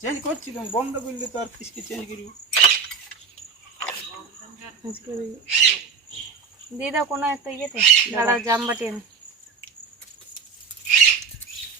Change করছি তুমি বন্ধ করলে তো আর কিসকে চেঞ্জ করবি দিয়ে দাও কোনো একটা ইয়েতে দাঁড়াও জামবাটি আমি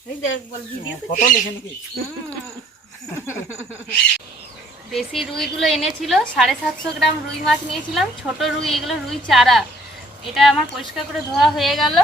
এই দেখ বল ভিডিও ফটো লিখে নাকি দেশি রুইগুলো এনেছিল 750 গ্রাম রুই মাছ নিয়েছিলাম ছোট রুই এগুলো রুই চারা এটা আমার পরিষ্কার করে ধোয়া হয়ে গেল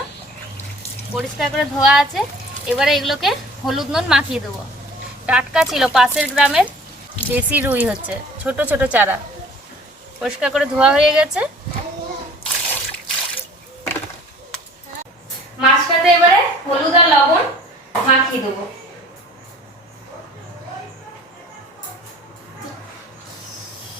পরিষ্কার করে ধোয়া আছে এবারে এগুলোকে হলুদ নুন মাখিয়ে দেবো টাটকা ছিল পাশের গ্রামের দেশি রুই হচ্ছে ছোট ছোট চারা পরিষ্কার করে ধোয়া হয়ে গেছে মাছটাতে এবারে হলুদ আর লবণ মাখিয়ে দেবো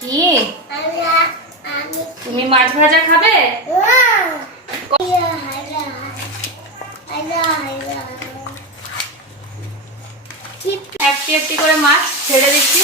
কি তুমি মাছ ভাজা খাবে একটি একটি করে মাছ ছেড়ে দিচ্ছি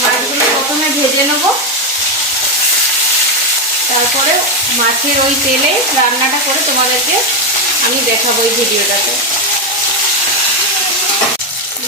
মাছগুলো প্রথমে ভেজে নেব তারপরে মাছের ওই তেলে রান্নাটা করে তোমাদেরকে আমি দেখাবো এই ভিডিওটাতে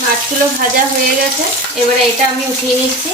মাছগুলো ভাজা হয়ে গেছে এবারে এটা আমি উঠিয়ে নিচ্ছি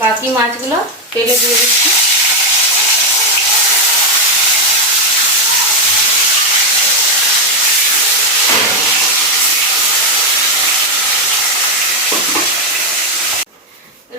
বাকি মাছগুলো তেলে দিয়ে দিচ্ছি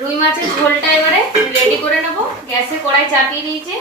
রুই মাছের ঝোলটা এবারে রেডি করে নেব গ্যাসে কড়াই চাপিয়ে দিয়েছি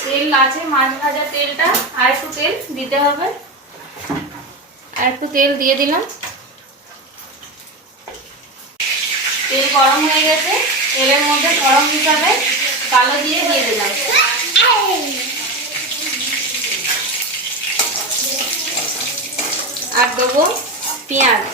তেল আছে মাছ ভাজা তেলটা আর একটু তেল দিতে হবে আর একটু তেল দিয়ে দিলাম তেল গরম হয়ে গেছে তেলের মধ্যে গরম হিসাবে কালো জিরে দিয়ে দিলাম আর দেবো পেঁয়াজ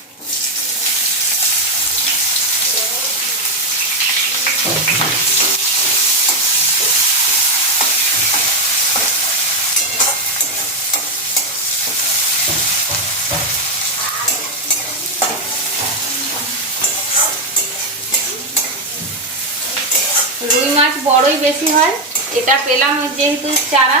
রুই মাছ বড়ই বেশি হয় এটা পেলাম যেহেতু চারা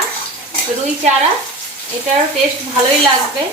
রুই চারা এটারও টেস্ট ভালোই লাগবে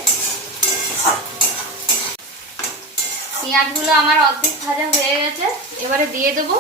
পেঁয়াজগুলো আমার অর্ধেক ভাজা হয়ে গেছে এবারে দিয়ে দেবো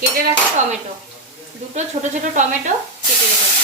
কেটে রাখা টমেটো দুটো ছোট ছোট টমেটো কেটে রেখেছি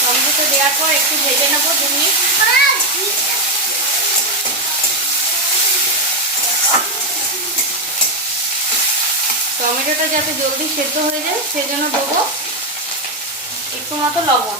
টমেটোটা দেওয়ার পর একটু ভেজে নেবো 2 মিনিট টমেটোটা যাতে জলদি সেদ্ধ হয়ে যায় সেজন্য দেবো একটু মতো লবণ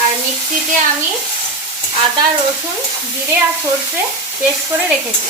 আর মিক্সিতে আমি আদা রসুন জিরে আর সরষে পেস্ট করে রেখেছি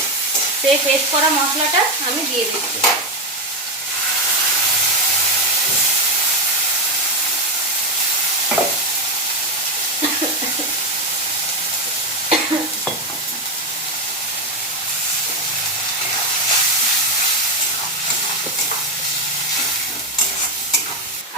সেই পেস্ট করা মশলাটা আমি দিয়ে দিচ্ছি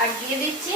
আর দিয়ে দিচ্ছি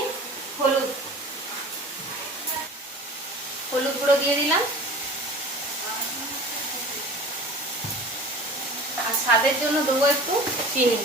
হলুদ গুঁড়ো দিয়ে দিলাম আর স্বাদের জন্য দেবো একটু চিনি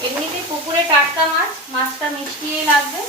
এমনিতেই পুকুরে টাটকা মাছটা মিষ্টিই লাগবে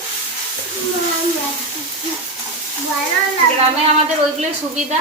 গ্রামে আমাদের ওইগুলোই সুবিধা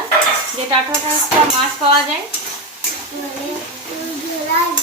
যে টাটকা টাটকা মাছ পাওয়া যায়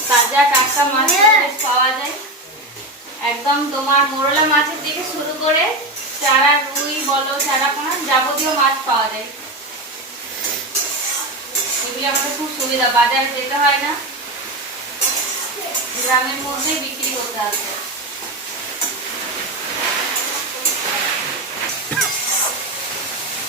তাজা টাটকা মাছ পাওয়া যায় একদম তোমার মোরলা মাছের থেকে শুরু করে চারা রুই বলো চারাপোনা যাবতীয় মাছ পাওয়া যায় এগুলি আমাদের খুব সুবিধা বাজারে যেতে হয় না গ্রামের মধ্যেই বিক্রি করতে আসে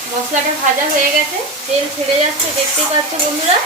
মশলাটা ভাজা হয়ে গেছে তেল ছেড়ে যাচ্ছে দেখতেই পাচ্ছ বন্ধুরা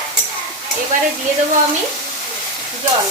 এবারে দিয়ে দেবো আমি জল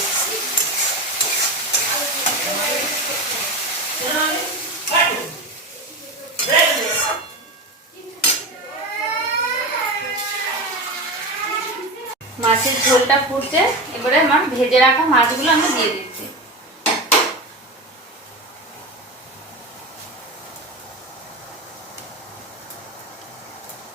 মাছের ঝোলটা ফুটছে, এবারে আমার ভেজে রাখা মাছগুলো আমি দিয়ে দিচ্ছি।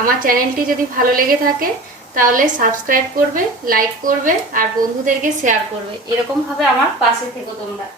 আমার চ্যানেলটি যদি ভালো লেগে থাকে তাহলে সাবস্ক্রাইব করবে, লাইক করবে আর বন্ধুদেরকে শেয়ার করবে। এরকমভাবে আমার পাশে থেকো তোমরা।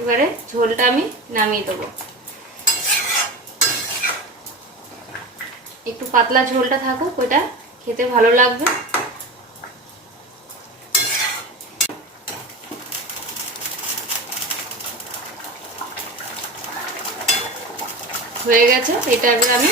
এবারে ঝোলটা আমি নামিয়ে দেবো। একটু পাতলা ঝোলটা থাকুক, ওইটা খেতে ভালো লাগবে। হয়ে গেছে, এটা এবার আমি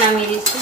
নামিয়ে দিচ্ছি।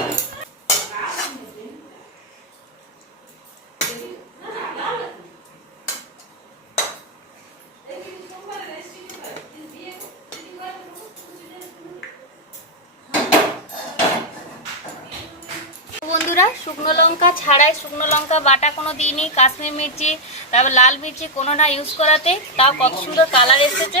বন্ধুরা, শুকনো লঙ্কা ছাড়াই, শুকনো লঙ্কা বাটা কোনো দিইনি, কাশ্মীর মির্চি তারপর লাল মির্চি কোনোটা ইউজ করাতে তাও কত সুন্দর কালার এসেছে।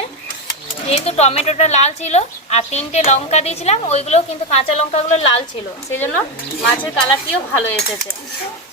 যেহেতু টমেটোটা লাল ছিল আর 3টে লঙ্কা দিয়েছিলাম, ওইগুলো কিন্তু কাঁচা লঙ্কাগুলো লাল ছিল, সেই জন্য মাছের কালারটিও ভালো এসেছে।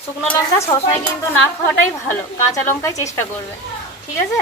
শুকনো লঙ্কা সবসময় কিন্তু না খাওয়াটাই ভালো, কাঁচা লঙ্কায় চেষ্টা করবে, ঠিক আছে।